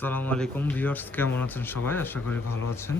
আসসালামু আলাইকুম ভিউয়ার্স, কেমন আছেন সবাই? আশা করি ভালো আছেন।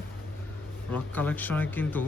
রক কালেকশনে কিন্তু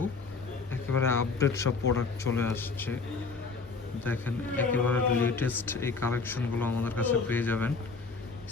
একেবারে আপডেট সব প্রোডাক্ট চলে আসছে। দেখেন, একেবারে লেটেস্ট এই কালেকশনগুলো আমাদের কাছে পেয়ে যাবেন।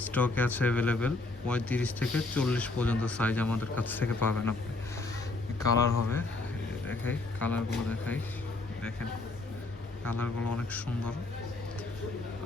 স্টকে আছে অ্যাভেলেবেল 35 থেকে 40 পর্যন্ত সাইজ আমাদের কাছ থেকে পাবেন আপনি। কালার হবে, দেখাই কালারগুলো দেখাই। দেখেন কালারগুলো অনেক সুন্দর।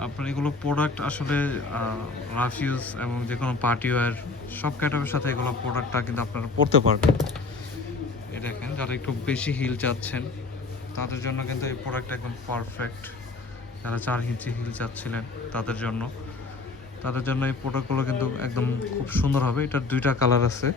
আপনার এগুলো প্রোডাক্ট আসলে রাফ ইউজ এবং যে কোনো পার্টি ওয়্যার সব ক্যাটাগরির সাথে এগুলো প্রোডাক্টটা কিন্তু আপনারা পড়তে পারবেন। এই দেখেন, যারা একটু বেশি হিল চাচ্ছেন তাদের জন্য কিন্তু এই প্রোডাক্টটা একদম পারফেক্ট। যারা 4 ইঞ্চি হিল চাচ্ছিলেন তাদের জন্য এই প্রোডাক্টগুলো কিন্তু একদম খুব সুন্দর হবে। এটার দুইটা কালার আছে,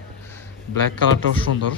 ব্ল্যাক কালারটাও সুন্দর,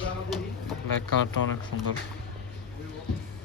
ব্ল্যাক কালারটা অনেক সুন্দর।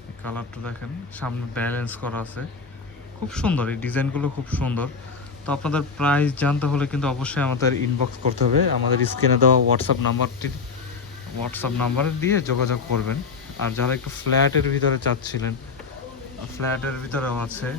এই কালারটা দেখেন, সামনে ব্যালেন্স করা আছে, খুব সুন্দর। এই ডিজাইনগুলো খুব সুন্দর। তো আপনাদের প্রাইস জানতে হলে কিন্তু অবশ্যই আমাদের ইনবক্স করতে হবে। আমাদের স্ক্রিনে দেওয়া হোয়াটসঅ্যাপ নাম্বার দিয়ে যোগাযোগ করবেন। আর যারা একটু ফ্ল্যাটের ভিতরে চাচ্ছিলেন, ফ্ল্যাটের ভিতরেও আছে,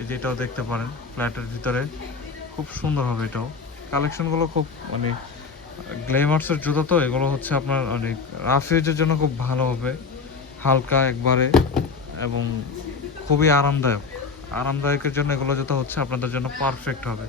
এই যেটাও দেখতে পারেন ফ্ল্যাটের ভিতরে, খুব সুন্দর হবে এটাও। কালেকশনগুলো খুব মানে গ্লেমার্সের জুতো, তো এগুলো হচ্ছে আপনার অনেক রাফ ইউজের জন্য খুব ভালো হবে, হালকা একবারে এবং খুবই আরামদায়কের জন্য এগুলো জুতো হচ্ছে আপনাদের জন্য পারফেক্ট হবে।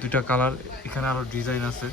দুইটা কালার, এখানে আরও ডিজাইন আছে,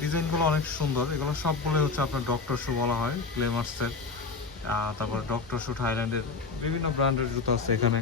ডিজাইনগুলো অনেক সুন্দর। এগুলো সবগুলোই হচ্ছে আপনার ডক্টর শু বলা হয় গ্লেমার্সের। তারপর ডক্টর শু থাইল্যান্ডের বিভিন্ন ব্র্যান্ডের জুতো আছে এখানে।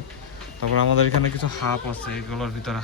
তারপর আমাদের এখানে কিছু হাফ আছে, এগুলোর ভিতরে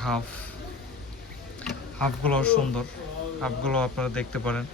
হাফগুলো সুন্দর, হাফগুলো আপনারা দেখতে পারেন।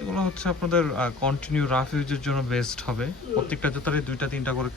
এগুলো হচ্ছে আপনাদের কন্টিনিউ রাফ ইউজের জন্য বেস্ট হবে। প্রত্যেকটা জুতারই দুইটা তিনটা করে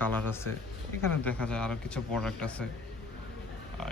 কালার আছে। এখানে দেখা যায় আরও কিছু প্রোডাক্ট আছে।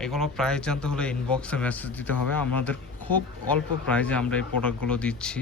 এগুলো প্রাইস জানতে হলে ইনবক্সে মেসেজ দিতে হবে। আমাদের খুব অল্প প্রাইসে আমরা এই প্রোডাক্টগুলো দিচ্ছি,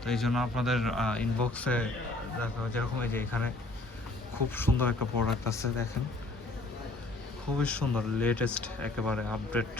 তো এই জন্য আপনাদের ইনবক্সে দেখা, যেরকম এই যে এখানে খুব সুন্দর একটা প্রোডাক্ট আছে, দেখেন খুবই সুন্দর, লেটেস্ট একেবারে আপডেট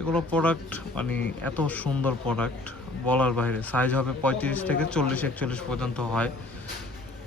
এগুলো প্রোডাক্ট। মানে এত সুন্দর প্রোডাক্ট বলার বাইরে। সাইজ হবে 35 থেকে 40-41 পর্যন্ত হয়।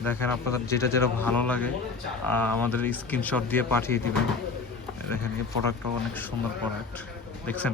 দেখেন আপনাদের যেটা ভালো লাগে আমাদের স্ক্রিনশট দিয়ে পাঠিয়ে দিবেন। দেখেন এই প্রোডাক্টটাও অনেক সুন্দর প্রোডাক্ট, দেখছেন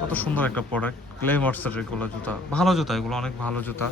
কত সুন্দর একটা প্রোডাক্ট। গ্লেমার্সের এগুলো জুতা, ভালো জুতা, এগুলো অনেক ভালো জুতা।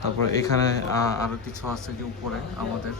তারপরে এখানে আরও কিছু আছে, যে আমাদের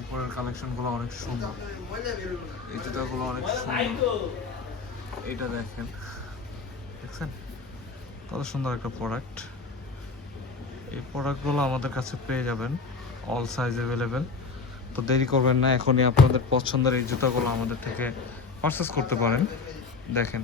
উপরের কালেকশনগুলো অনেক সুন্দর, এই জুতাগুলো অনেক সুন্দর। এইটা দেখেন, দেখছেন কত সুন্দর একটা প্রোডাক্ট। এই প্রোডাক্টগুলো আমাদের কাছে পেয়ে যাবেন, অল সাইজ অ্যাভেলেবেল। তো দেরি করবেন না, এখনই আপনাদের পছন্দের এই জুতাগুলো আমাদের থেকে পারচেস করতে পারেন। দেখেন,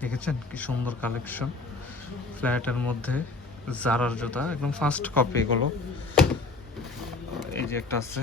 দেখেছেন কি সুন্দর কালেকশন, ফ্ল্যাটের মধ্যে জারার জুতা, একদম ফার্স্ট কপি এগুলো। এই যে একটা আছে,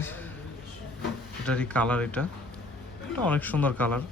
এটারই কালার, এটা অনেক সুন্দর কালার।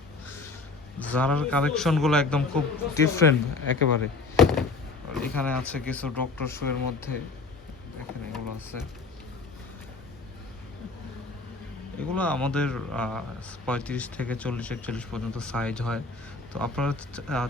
জারার কালেকশনগুলো একদম খুব ডিফারেন্ট একেবারে। এখানে আছে কিছু ডক্টর শু এর মধ্যে, এখানে এগুলো আছে। এগুলো আমাদের 35 থেকে 40-41 পর্যন্ত সাইজ হয়। তো আপনারা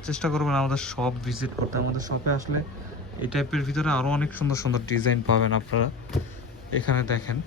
চেষ্টা করবেন আমাদের শপ ভিজিট করতে। আমাদের শপে আসলে এই টাইপের ভিতরে আরও অনেক সুন্দর সুন্দর ডিজাইন পাবেন আপনারা। এখানে দেখেন,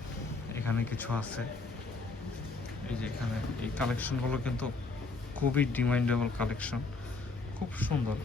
এখানে কিছু আছে, এই যে এখানে এই কালেকশনগুলো কিন্তু খুবই ডিমান্ডেবল কালেকশন, খুব সুন্দর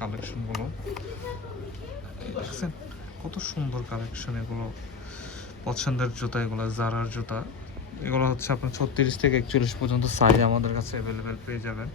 কালেকশনগুলো। দেখছেন কত সুন্দর কালেকশন, এগুলো পছন্দের জুতা, এগুলো জারার জুতা। এগুলো হচ্ছে আপনার 36 থেকে 41 পর্যন্ত সাইজ আমাদের কাছে অ্যাভেলেবেল পেয়ে যাবেন।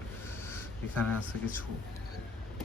এখানে আছে কিছু,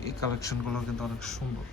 এই কালেকশনগুলো কিন্তু অনেক সুন্দর,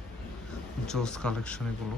জোস কালেকশন এগুলো।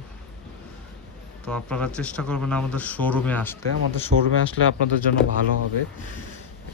তো আপনারা চেষ্টা করবেন আমাদের শোরুমে আসতে, আমাদের শোরুমে আসলে আপনাদের জন্য ভালো হবে।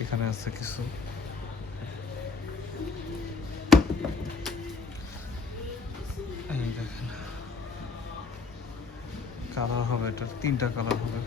এখানে আছে কিছু, এই দেখেন কালার হবে, এটার 3টা কালার হবে।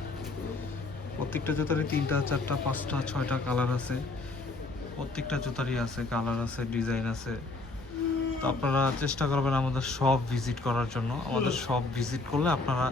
প্রত্যেকটা জুতারই 3টা 4টা 5টা 6টা কালার আছে। প্রত্যেকটা জুতারই আছে কালার আছে, ডিজাইন আছে। তো আপনারা চেষ্টা করবেন আমাদের শপ ভিজিট করার জন্য। আমাদের শপ ভিজিট করলে আপনারা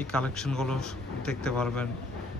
এই কালেকশনগুলো দেখতে পারবেন,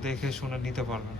দেখে শুনে নিতে পারবেন।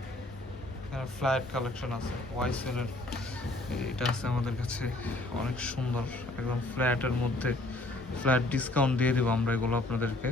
এখানে ফ্ল্যাট কালেকশন আছে, ওয়াইসেলের এটা আছে আমাদের কাছে, অনেক সুন্দর একদম ফ্ল্যাটের মধ্যে। ফ্ল্যাট ডিসকাউন্ট দিয়ে দেবো আমরা, এগুলো আপনাদেরকে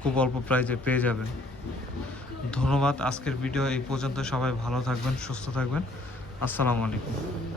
খুব অল্প প্রাইসে পেয়ে যাবেন। ধন্যবাদ। আজকের ভিডিও এই পর্যন্ত। সবাই ভালো থাকবেন, সুস্থ থাকবেন। আসসালামু আলাইকুম।